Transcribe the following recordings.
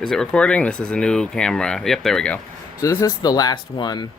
Is it recording? This is a new camera. Yep, there we go. So this is the last one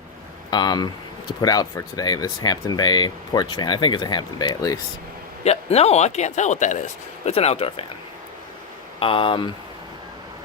to put out for today, this Hampton Bay porch fan. I think it's a Hampton Bay at least. Yep, no, I can't tell what that is, but it's an outdoor fan.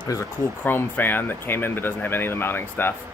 There's a cool chrome fan that came in but doesn't have any of the mounting stuff.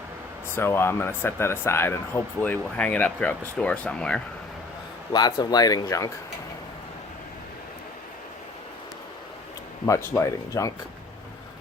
So I'm going to set that aside and hopefully we'll hang it up throughout the store somewhere. Lots of lighting junk. Much lighting junk.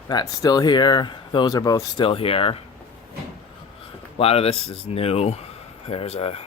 That's still here. Those are both still here. A lot of this is new. There's a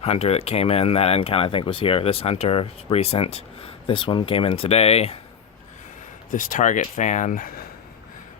hunter that came in. That end count I think was here. This hunter is recent. This one came in today. This Target fan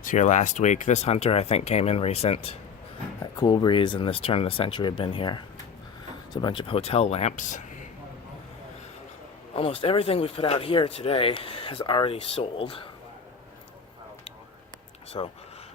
was here last week. This hunter I think came in recent. That Cool Breeze and this turn of the century have been here. It's a bunch of hotel lamps. Almost everything we've put out here today has already sold. So,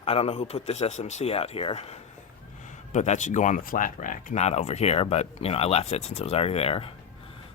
I don't know who put this SMC out here, but that should go on the flat rack, not over here, but, you know, I left it since it was already there.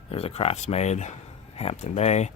There's a Craftsmade, Hampton Bay,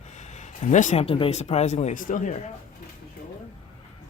and this Hampton Bay, surprisingly, is still here.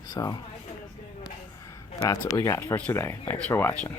So, that's what we got for today. Thanks for watching.